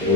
Hi,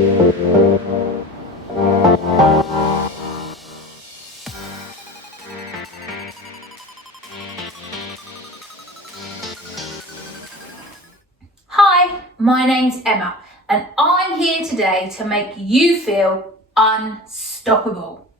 my name's Emma and I'm here today to make you feel unstoppable.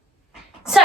So,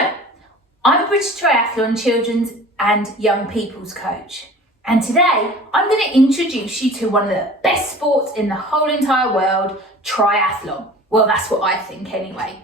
I'm a British Triathlon children's and young people's coach, and today I'm going to introduce you to one of the best sports in the whole entire world, triathlon. Well, that's what I think anyway.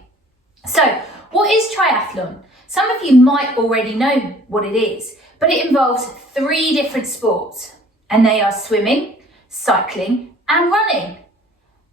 So, what is triathlon? Some of you might already know what it is, but it involves 3 different sports, and they are swimming, cycling and running.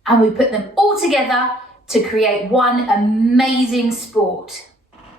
And we put them all together to create one amazing sport.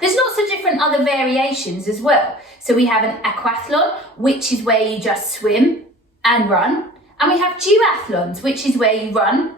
There's lots of different other variations as well. So we have an aquathlon, which is where you just swim and run. And we have duathlons, which is where you run,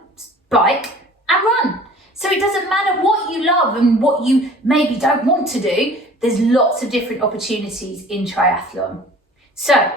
bike and run. So it doesn't matter what you love and what you maybe don't want to do, there's lots of different opportunities in triathlon. So,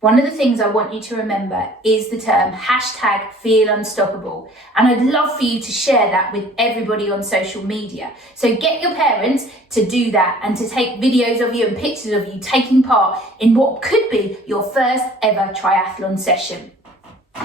one of the things I want you to remember is the term #FeelUnstoppable. And I'd love for you to share that with everybody on social media. So get your parents to do that and to take videos of you and pictures of you taking part in what could be your first ever triathlon session.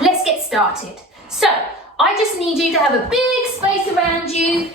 Let's get started. So I just need you to have a big space around you,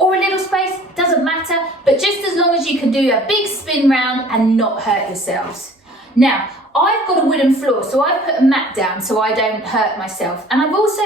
or a little space, doesn't matter, but just as long as you can do a big spin round and not hurt yourselves. Now, I've got a wooden floor, so I've put a mat down so I don't hurt myself. And I've also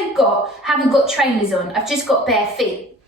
haven't got trainers on, I've just got bare feet.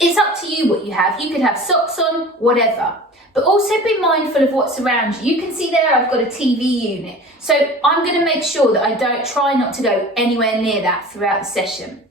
It's up to you what you have. You could have socks on, whatever. But also be mindful of what's around you. You can see there I've got a TV unit. So I'm going to make sure that I try not to go anywhere near that throughout the session.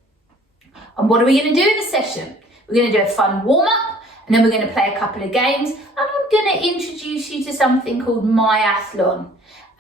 And what are we going to do in the session? We're going to do a fun warm-up, and then we're going to play a couple of games, and I'm going to introduce you to something called Myathlon.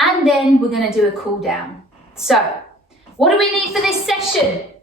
And then we're going to do a cool down. So, what do we need for this session?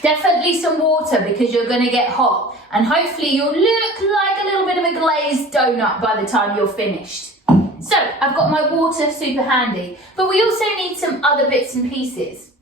Definitely some water, because you're going to get hot. And hopefully you'll look like a little bit of a glazed donut by the time you're finished. So, I've got my water super handy. But we also need some other bits and pieces.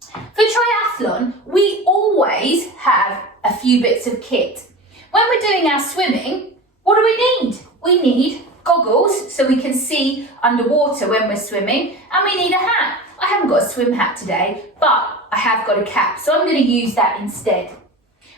For triathlon, we always have a few bits of kit. When we're doing our swimming, what do we need? We need goggles so we can see underwater when we're swimming, and we need a hat. I haven't got a swim hat today, but I have got a cap, so I'm going to use that instead.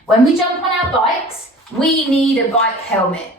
When we jump on our bikes, we need a bike helmet.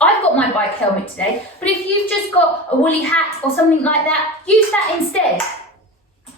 I've got my bike helmet today, but if you've just got a woolly hat or something like that, use that instead.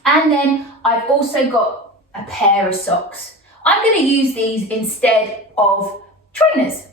And then I've also got a pair of socks. I'm going to use these instead of trainers.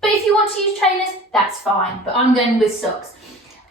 But if you want to use trainers, that's fine. But I'm going with socks.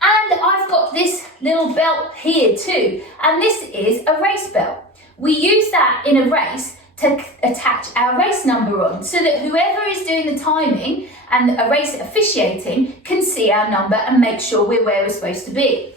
And I've got this little belt here too. And this is a race belt. We use that in a race to attach our race number on, so that whoever is doing the timing and a race officiating can see our number and make sure we're where we're supposed to be.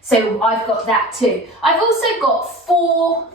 So I've got that too. I've also got 4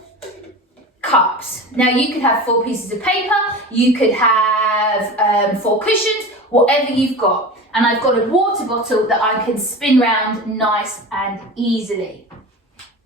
cups. Now you could have 4 pieces of paper, you could have 4 cushions, whatever you've got. And I've got a water bottle that I can spin round nice and easily.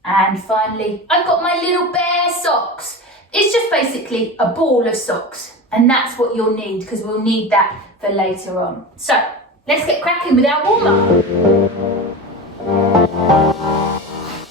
And finally, I've got my little bear socks. It's just basically a ball of socks, and that's what you'll need, because we'll need that for later on. So let's get cracking with our warm-up.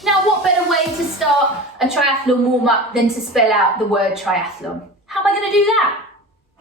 Now, what better way to start a triathlon warm-up than to spell out the word triathlon? How am I going to do that?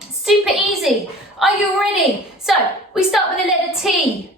Super easy. Are you ready? So, we start with the letter T.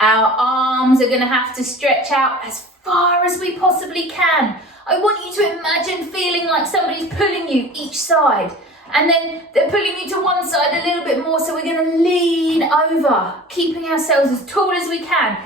Our arms are going to have to stretch out as far as we possibly can. I want you to imagine feeling like somebody's pulling you each side. And then they're pulling you to one side a little bit more, so we're going to lean over, keeping ourselves as tall as we can.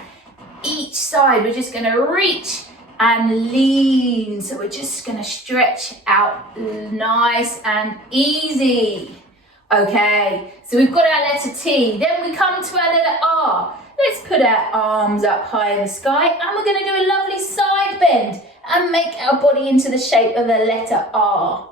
Each side, we're just going to reach and lean. So we're just going to stretch out nice and easy. Okay, so we've got our letter T. Then we come to our letter R. Let's put our arms up high in the sky, and we're going to do a lovely side bend and make our body into the shape of a letter R.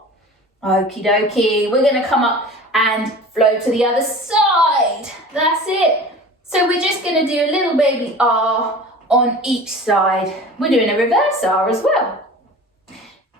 Okie dokie, we're going to come up and flow to the other side. That's it. So we're just going to do a little baby R on each side. We're doing a reverse R as well.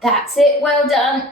That's it, well done.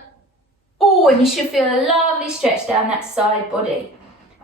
Oh, and you should feel a lovely stretch down that side body.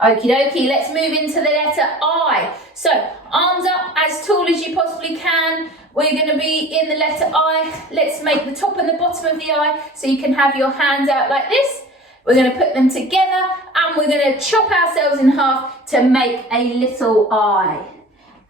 Okie dokie, let's move into the letter I. So, arms up as tall as you possibly can. We're going to be in the letter I. Let's make the top and the bottom of the I so you can have your hands out like this. We're going to put them together and we're going to chop ourselves in half to make a little I.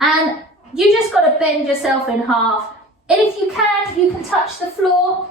And you just got to bend yourself in half. And if you can touch the floor.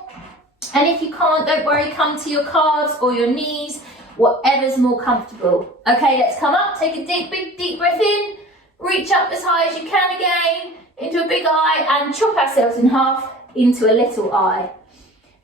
And if you can't, don't worry, come to your calves or your knees, whatever's more comfortable. Okay, let's come up, take a big deep breath in, reach up as high as you can again, into a big I, and chop ourselves in half into a little I.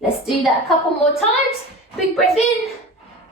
Let's do that a couple more times. Big breath in,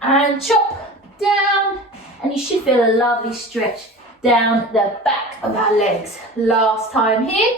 and chop down, and you should feel a lovely stretch down the back of our legs. Last time here.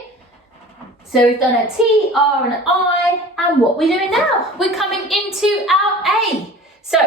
So we've done a T, R and I, and what we're doing now, we're coming into our A. So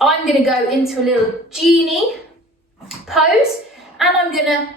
I'm going to go into a little genie pose, and I'm going to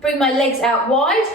bring my legs out wide,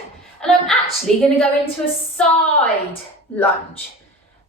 and I'm actually going to go into a side lunge,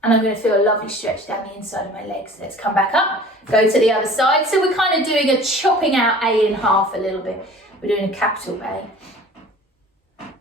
and I'm going to feel a lovely stretch down the inside of my legs. Let's come back up, go to the other side. So we're kind of doing a chopping out A in half a little bit. We're doing a capital A.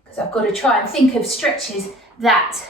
Because I've got to try and think of stretches that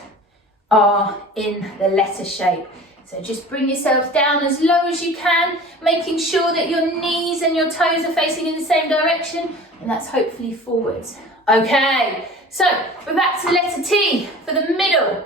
are in the letter shape. So just bring yourself down as low as you can, making sure that your knees and your toes are facing in the same direction, and that's hopefully forwards. Okay, so we're back to letter T for the middle.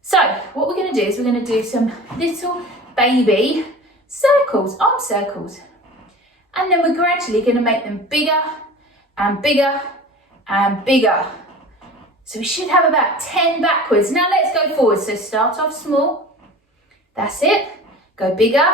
So what we're going to do is we're going to do some little baby circles, arm circles. And then we're gradually going to make them bigger and bigger and bigger. So we should have about 10 backwards. Now let's go forward. So start off small. That's it. Go bigger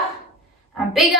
and bigger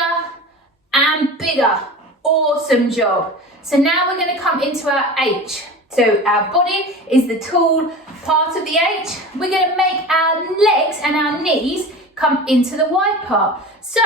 and bigger. Awesome job. So now we're going to come into our H. So our body is the tall part of the H. We're going to make our legs and our knees come into the wide part. So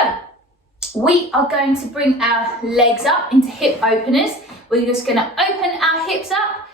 we are going to bring our legs up into hip openers. We're just going to open our hips up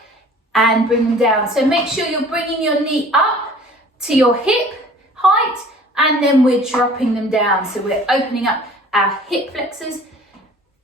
and bring them down. So make sure you're bringing your knee up to your hip height, and then we're dropping them down. So we're opening up our hip flexors,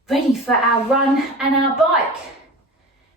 ready for our run and our bike,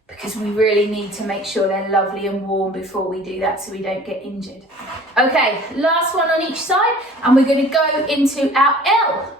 because we really need to make sure they're lovely and warm before we do that so we don't get injured. Okay, last one on each side, and we're going to go into our L.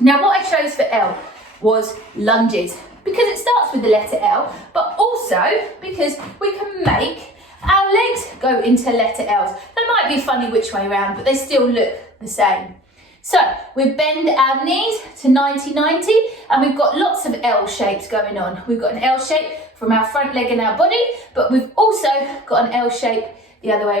Now what I chose for L was lunges, because it starts with the letter L, but also because we can make our legs go into letter L's. They might be funny which way around, but they still look the same. So we bend our knees to 90-90, and we've got lots of L shapes going on. We've got an L shape from our front leg and our body, but we've also got an L shape the other way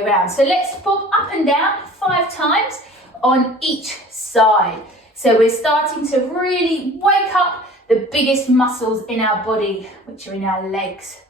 around. So let's bob up and down 5 times on each side. So we're starting to really wake up the biggest muscles in our body, which are in our legs.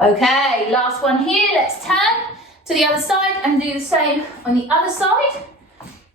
Okay, last one here. Let's turn to the other side and do the same on the other side.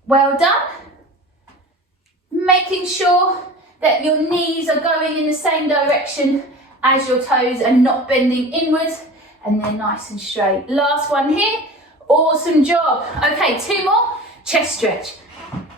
Well done. Making sure that your knees are going in the same direction as your toes and not bending inwards, and they're nice and straight. Last one here. Awesome job. Okay, 2 more. Chest stretch.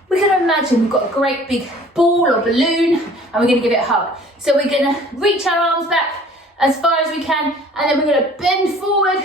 We're going to imagine we've got a great big ball or balloon, and we're going to give it a hug. So we're going to reach our arms back as far as we can, and then we're going to bend forward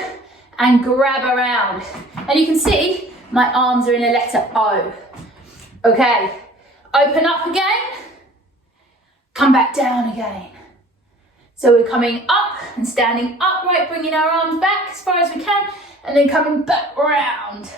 and grab around. And you can see my arms are in a letter O. Okay, open up again, come back down again. So we're coming up and standing upright, bringing our arms back as far as we can, and then coming back round.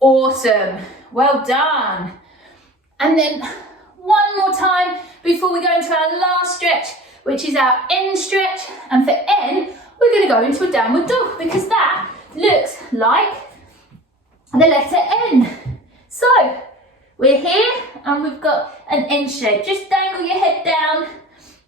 Awesome, well done. And then one more time before we go into our last stretch, which is our N stretch. And for N, we're going to go into a downward dog, because that looks like the letter N. So we're here and we've got an N shape. Just dangle your head down,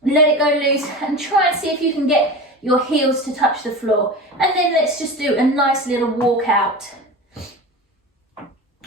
let it go loose, and try and see if you can get your heels to touch the floor. And then let's just do a nice little walk out.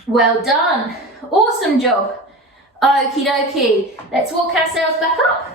Well done. Awesome job. Okie dokie. Let's walk ourselves back up.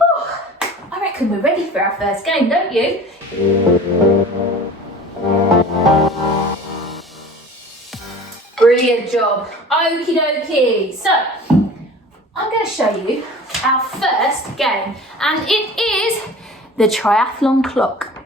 Oh, I reckon we're ready for our first game, don't you? Brilliant job. Okie dokie. So, I'm going to show you our first game, and it is the triathlon clock.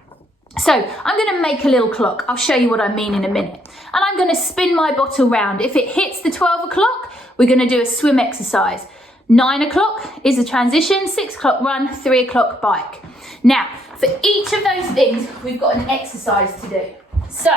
So, I'm going to make a little clock. I'll show you what I mean in a minute. And I'm going to spin my bottle round. If it hits the 12 o'clock, we're going to do a swim exercise. 9 o'clock is a transition, 6 o'clock run, 3 o'clock bike. Now, for each of those things, we've got an exercise to do. So,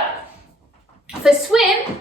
for swim,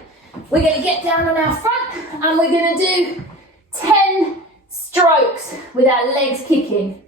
we're going to get down on our front and we're going to do 10 strokes with our legs kicking.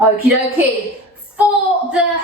Okie dokie. For the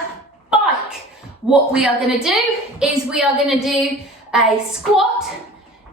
bike, what we are going to do is we are going to do a squat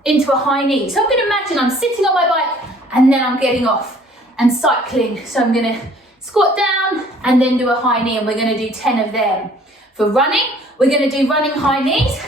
into a high knee. So I'm going to imagine I'm sitting on my bike and then I'm getting off and cycling. So I'm going to squat down and then do a high knee, and we're going to do 10 of them. For running, we're going to do running high knees,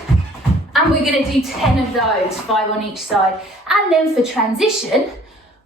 and we're going to do 10 of those, 5 on each side. And then for transition,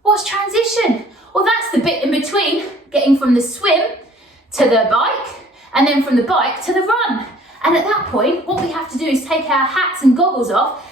what's transition? Well, that's the bit in between getting from the swim to the bike, and then from the bike to the run. And at that point, what we have to do is take our hats and goggles off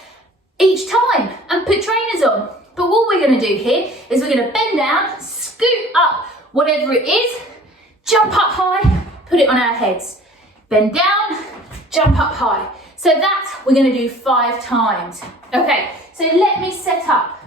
each time and put trainers on. But what we're going to do here is we're going to bend down, scoot up whatever it is, jump up high, put it on our heads. Bend down, jump up high. So that we're going to do 5 times. Okay, so let me set up.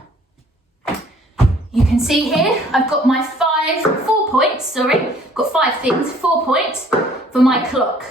You can see here, I've got my 4 points, got 5 things, 4 points for my clock.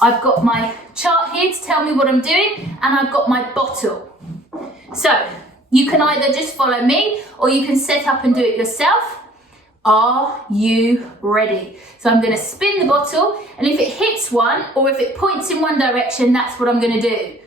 I've got my chart here to tell me what I'm doing, and I've got my bottle. So, you can either just follow me, or you can set up and do it yourself. Are you ready? So I'm going to spin the bottle, and if it hits one, or if it points in one direction, that's what I'm going to do.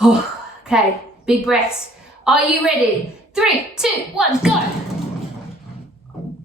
Oh, okay, big breaths. Are you ready? 3, 2, 1, go.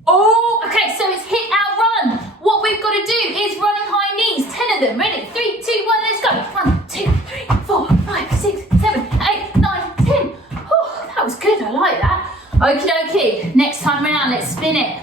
Oh, okay, so it's hit our run. What we've got to do is running high knees, 10 of them. Ready? 3, 2, 1, let's go. 1, 2, 3, 4, 5, 6, 7, 8, 9, 10. Oh, that was good, I like that. Okie dokie, next time around, let's spin it.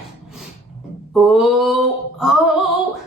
Oh,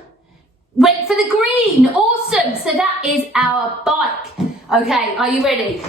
went for the green, awesome. So that is our bike. Okay, are you ready?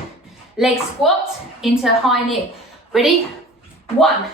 Leg squat into high knee. Ready? 1,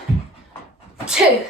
2,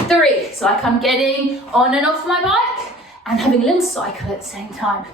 3. It's like I'm getting on and off my bike and having a little cycle at the same time.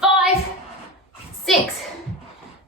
5, 6,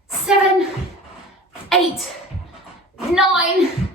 7, 8, 9,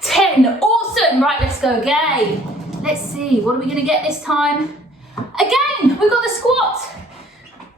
10. Awesome. Right, let's go again. Let's see, what are we going to get this time? Again, we've got the squat.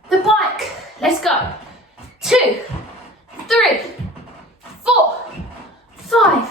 The bike. Let's go. 2, 3, 4, 5,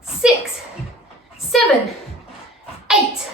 6, 7, 8,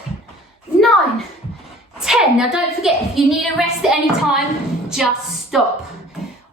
9, 10. Now don't forget, if you need a rest at any time, just stop.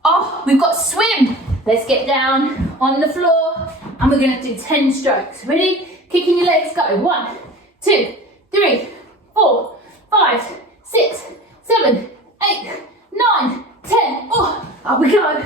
Oh, we've got swim. Let's get down on the floor and we're going to do 10 strokes. Ready? Kicking your legs, go. 1, 2, 3, 4, 5, 6, 7, 8, 9, 10. Oh, up we go.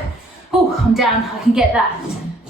Oh, I'm down. I can get that.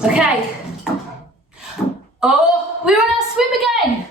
Okay. Oh, we're on our swim again.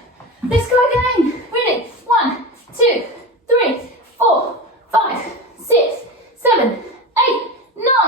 Let's go again. Ready? 1, 2, 3, 4, 5, 6, 7, 8,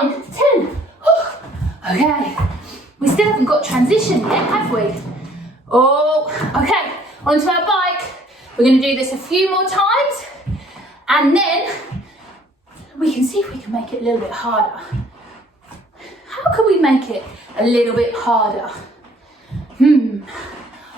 9, 10. Oh, okay. We still haven't got transition yet, have we? Oh, okay. Onto our bike. We're going to do this a few more times, and then we can see if we can make it a little bit harder. How can we make it a little bit harder?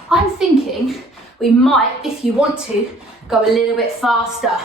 I'm thinking we might, if you want to, go a little bit faster.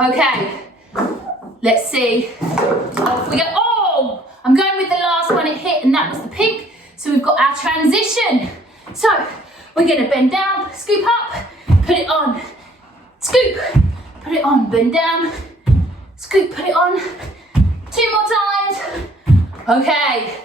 Okay, let's see. Off we go. Oh, I'm going with the last one it hit, and that was the pink. So we've got our transition. So we're going to bend down, scoop up, put it on, scoop, put it on, bend down, scoop, put it on. 2 more times. Okay,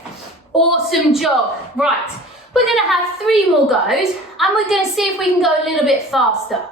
awesome job. Right, we're going to have 3 more goes, and we're going to see if we can go a little bit faster.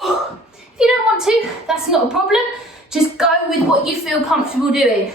If you don't want to, that's not a problem. Just go with what you feel comfortable doing.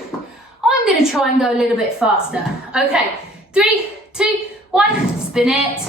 I'm going to try and go a little bit faster. Okay, 3, 2, 1, spin it.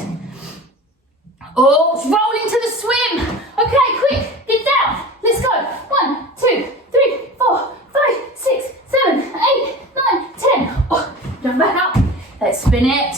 Oh, it's rolling to the swim. Okay, quick, get down. Let's go. 1, 2, 3, 4, 5, 6, 7, 8, 9, 10. Oh, jump back up. Let's spin it.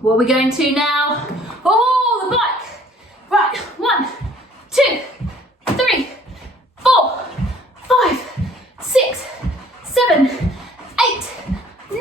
What are we going to now? Oh, the bike. Right, 1, 2, 3, 4, 5, 6, 7, 8, 9, 10.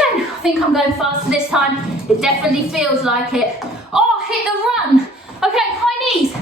I think I'm going faster this time. It definitely feels like it. Oh, hit the run. Okay, high knees.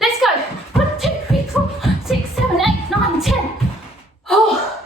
Let's go. 1, 2, 3, 4, 6, 7, 8, 9, 10. Oh,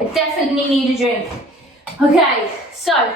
I definitely need a drink. Okay, so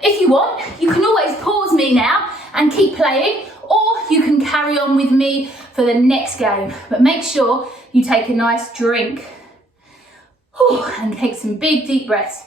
if you want, you can always pause me now and keep playing, or you can carry on with me for the next game. But make sure you take a nice drink. And take some big deep breaths.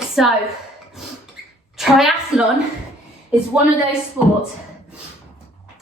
So, triathlon is one of those sports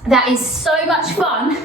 that is so much fun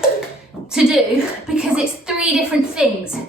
to do because it's 3 different things.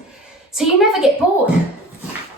So you never get bored.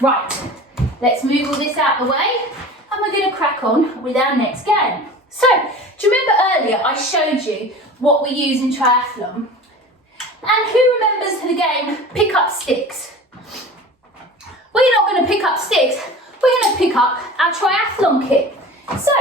Right, let's move all this out of the way and we're going to crack on with our next game. So, do you remember earlier I showed you what we use in triathlon? And who remembers the game Pick Up Sticks? We're not going to pick up sticks, we're going to pick up our triathlon kit. So,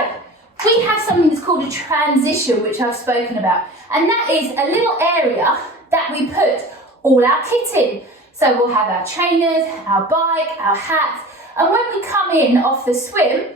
we have something that's called a transition, which I've spoken about. And that is a little area that we put all our kit in. So we'll have our trainers, our bike, our hats, and when we come in off the swim,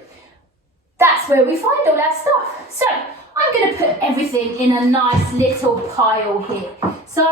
that's where we find all our stuff. So I'm going to put everything in a nice little pile here. So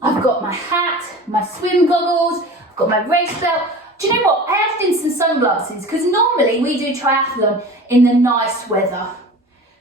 I've got my hat, my swim goggles, I've got my race belt. Do you know what? I added in some sunglasses because normally we do triathlon in the nice weather.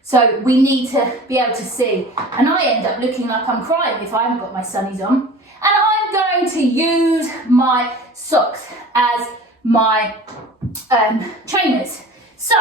So we need to be able to see. And I end up looking like I'm crying if I haven't got my sunnies on. And I'm going to use my socks as my trainers. So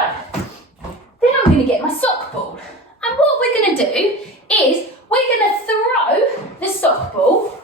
then I'm going to get my sock ball. And what we're going to do is we're going to throw the sock ball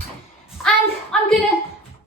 and I'm going to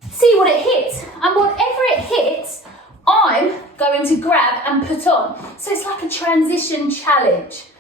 see what it hits. And whatever it hits, I'm going to grab and put on. So it's like a transition challenge.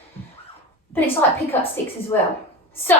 But it's like pick up sticks as well. So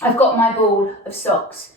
I've got my ball of socks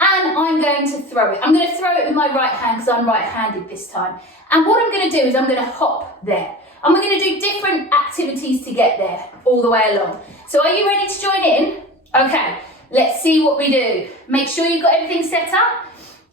and I'm going to throw it. I'm going to throw it with my right hand because I'm right-handed this time. And what I'm going to do is I'm going to hop there. And we're going to do different activities to get there all the way along. So are you ready to join in? Okay, let's see what we do. Make sure you've got everything set up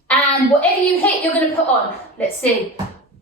and whatever you hit, you're going to put on. Let's see.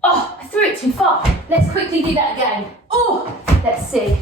Oh, I threw it too far. Let's quickly do that again. Oh, let's see.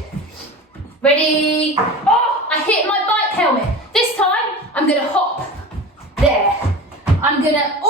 Ready? Oh, I hit my bike helmet. This time, I'm going to hop there. I'm going to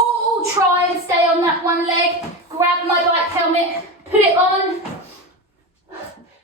try and stay on that one leg, grab my bike helmet, put it on,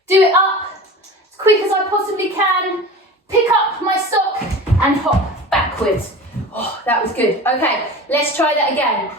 do it up as quick as I possibly can, pick up my sock and hop backwards. Oh, that was good. Okay, let's try that again.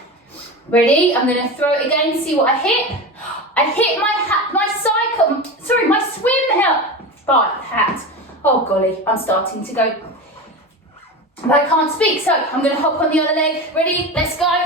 Ready? I'm going to throw it again, see what I hit. I hit my swim hat. Oh golly, I'm starting to go. I can't speak, so I'm going to hop on the other leg. Ready? Let's go.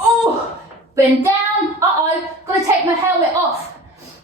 Oh, bend down. Uh-oh, got to take my helmet off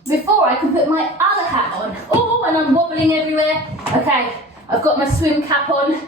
before I can put my other hat on. Oh, and I'm wobbling everywhere. Okay, I've got my swim cap on.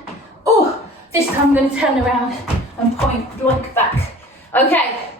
Oh, this time I'm going to turn around and point blank back. Okay,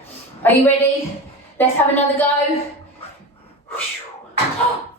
are you ready? Let's have another go.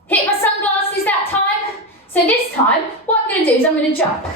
Hit my sunglasses that time. So this time, what I'm going to do is I'm going to jump.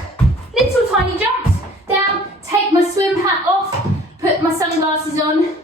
Little tiny jumps down, take my swim hat off, put my sunglasses on.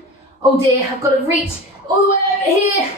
Oh dear, I've got to reach all the way over here.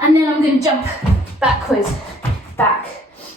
And then I'm going to jump backwards, back.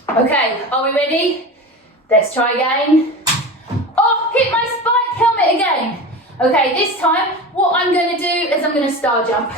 Okay, are we ready? Let's try again. Oh, hit my bike helmet again. Okay, this time, what I'm going to do is I'm going to star jump.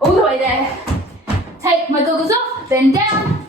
All the way there. Take my goggles off, bend down,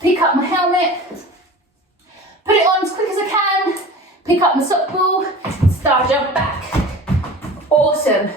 pick up my helmet, put it on as quick as I can, pick up my sock ball, star jump back. Awesome.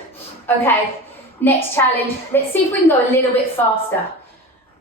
Okay, next challenge. Let's see if we can go a little bit faster.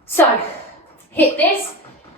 So, hit this.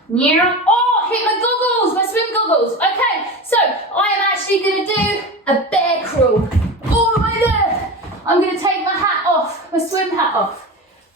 Oh, hit my goggles, my swim goggles. Okay, so I am actually going to do a bear crawl. All the way there. I'm going to take my hat off, my swim hat off.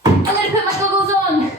I'm going to put my goggles on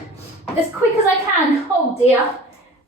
as quick as I can. Oh dear,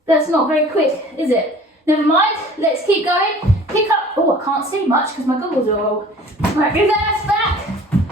that's not very quick, is it? Never mind, let's keep going. Pick up, oh, I can't see much because my goggles are all. Right, reverse back.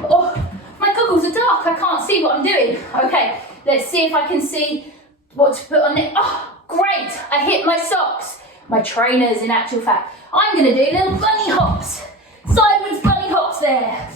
Oh, my goggles are dark, I can't see what I'm doing. Okay, let's see if I can see what to put on it. Oh, great, I hit my socks. My trainers, in actual fact. I'm going to do little bunny hops. Sideways bunny hops there.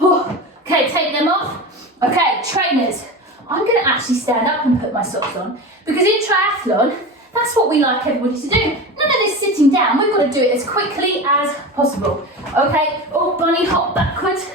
Oh, okay, take them off. Okay, trainers. I'm going to actually stand up and put my socks on because in triathlon, that's what we like everybody to do. None of this sitting down. We've got to do it as quickly as possible. Okay, oh, bunny hop backwards.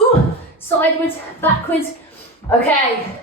Ooh, sideways, backwards. Okay,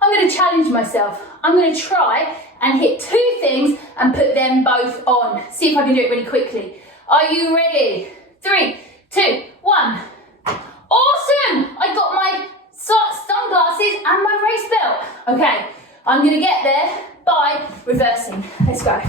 I'm going to challenge myself. I'm going to try and hit 2 things and put them both on. See if I can do it really quickly. Are you ready? 3, 2, 1. Awesome! I got my sunglasses and my race belt. Okay, I'm going to get there by reversing. Let's go.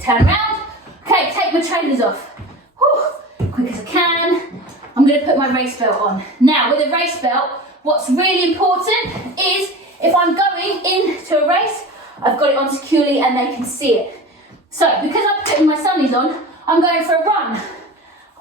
Turn around. Okay, take my trainers off. Whew, quick as I can. I'm going to put my race belt on. Now, with a race belt, what's really important is if I'm going into a race, I've got it on securely and they can see it. So, because I'm putting my sunnies on, I'm going for a run.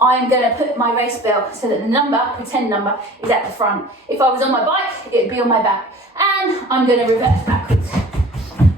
I'm going to put my race belt so that the number, pretend number, is at the front. If I was on my bike, it'd be on my back. And I'm going to reverse backwards.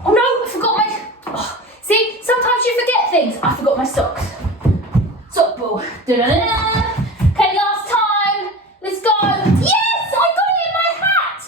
Oh no, I forgot my... Oh, see, sometimes you forget things. I forgot my socks. Sock ball. Da-da-da-da. Okay, last time. Let's go. Yes, I got it in my hat.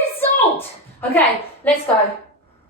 Result. Okay, let's go.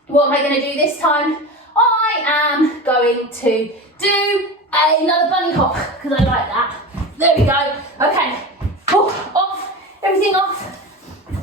What am I going to do this time? I am going to do another bunny hop because I like that. There we go. Okay. Oh, off. Everything off.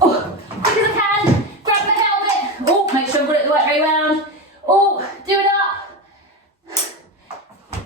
Oh, quick as I can. Grab my helmet. Oh, make sure I've got it the right way around. Oh, do it up.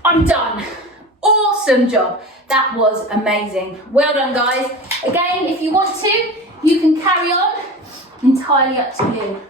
I'm done. Awesome job. That was amazing. Well done, guys. Again, if you want to, you can carry on. Entirely up to you.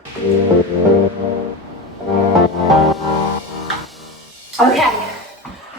Okay.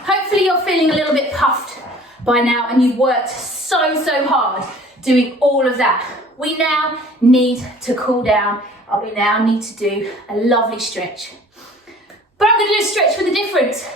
Hopefully you're feeling a little bit puffed by now and you've worked so hard doing all of that. We now need to cool down and we now need to do a lovely stretch. But I'm going to do a stretch with a difference.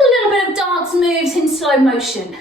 A little bit of dance moves in slow motion.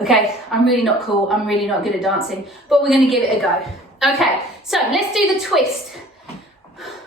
Okay, I'm really not cool, I'm really not good at dancing, but we're going to give it a go. Okay, so let's do the twist.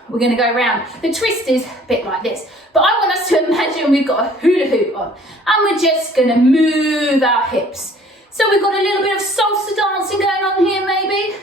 We're going to go around. The twist is a bit like this, but I want us to imagine we've got a hula hoop on and we're just going to move our hips. So we've got a little bit of salsa dancing going on here maybe,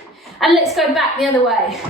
and let's go back the other way.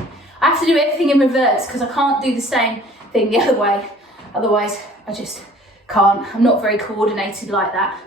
I have to do everything in reverse because I can't do the same thing the other way. Otherwise, I just can't. I'm not very coordinated like that.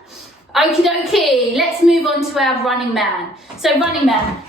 Okie dokie, let's move on to our running man. So running man.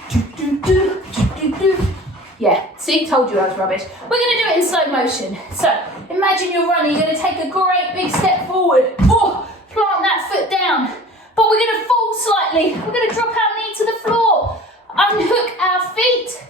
Yeah, see, told you I was rubbish. We're going to do it in slow motion. So imagine you're running, you're going to take a great big step forward. Oh, plant that foot down. But we're going to fall slightly. We're going to drop our knee to the floor. Unhook our feet.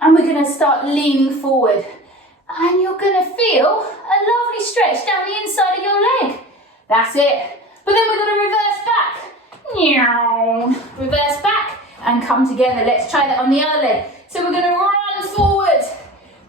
And we're going to start leaning forward. And you're going to feel a lovely stretch down the inside of your leg. That's it. But then we're going to reverse back. Reverse back and come together. Let's try that on the other leg. So we're going to run forward,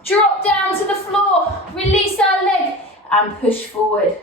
drop down to the floor, release our leg and push forward.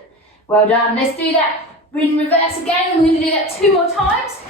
Well done. Let's do that in reverse again. And we're going to do that 2 more times.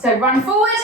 So run forward,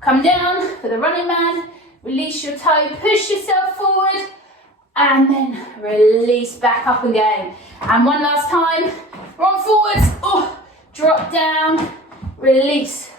come down for the running man, release your toe, push yourself forward and then release back up again. And one last time, run forwards, drop down, release.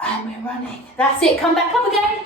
And we're running. That's it. Come back up again.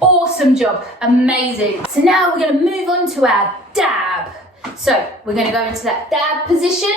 Awesome job. Amazing. So now we're going to move on to our dab. So we're going to go into that dab position.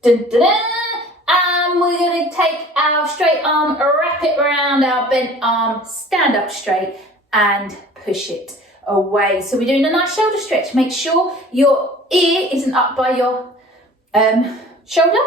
Dun, dun, dun. And we're going to take our straight arm, wrap it around our bent arm, stand up straight and push it away. So we're doing a nice shoulder stretch. Make sure your ear isn't up by your shoulder.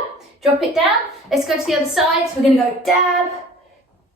Drop it down. Let's go to the other side. So we're going to go dab.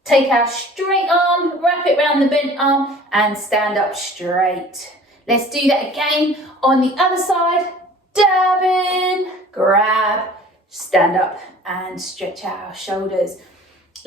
Take our straight arm, wrap it around the bent arm and stand up straight. Let's do that again on the other side. Dab in, grab, stand up and stretch out our shoulders.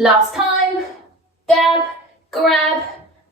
Last time, dab, grab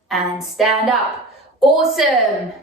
and stand up. Awesome.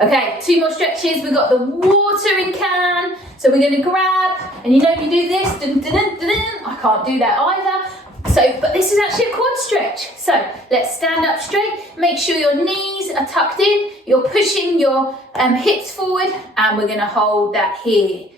Okay, 2 more stretches. We've got the watering can. So we're going to grab, and you know if you do this, dun, dun, dun, dun, dun, I can't do that either. So, but this is actually a quad stretch. So let's stand up straight. Make sure your knees are tucked in. You're pushing your hips forward, and we're going to hold that here.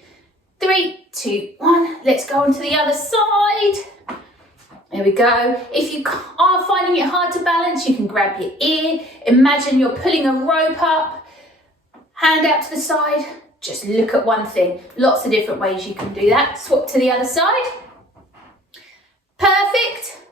3, 2, 1. Let's go on to the other side. There we go. If you are finding it hard to balance, you can grab your ear. Imagine you're pulling a rope up. Hand out to the side. Just look at one thing. Lots of different ways you can do that. Swap to the other side. Perfect.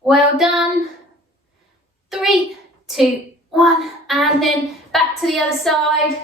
Well done. 3, 2, 1. And then back to the other side.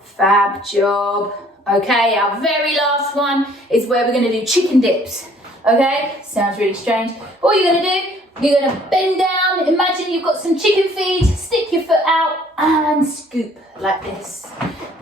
Fab job. Okay, our very last one is where we're going to do chicken dips. Okay, sounds really strange. What you're going to do, you're going to bend down. Imagine you've got some chicken feed. Stick your foot out and scoop like this.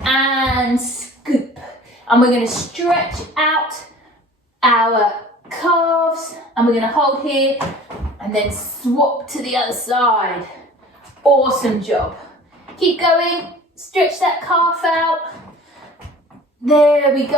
And scoop. And we're going to stretch out our calves. And we're going to hold here and then swap to the other side. Awesome job. Keep going. Stretch that calf out. There we go.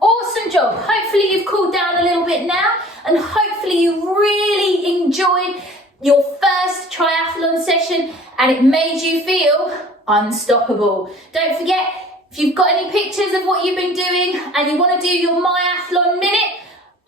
Awesome job. Hopefully you've cooled down a little bit now, and hopefully you really enjoyed your first triathlon session and it made you feel unstoppable. Don't forget, if you've got any pictures of what you've been doing and you want to do your Myathlon minute,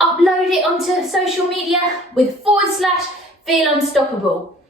upload it onto social media with /Feel Unstoppable.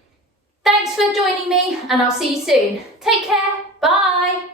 Thanks for joining me, and I'll see you soon. Take care. Bye.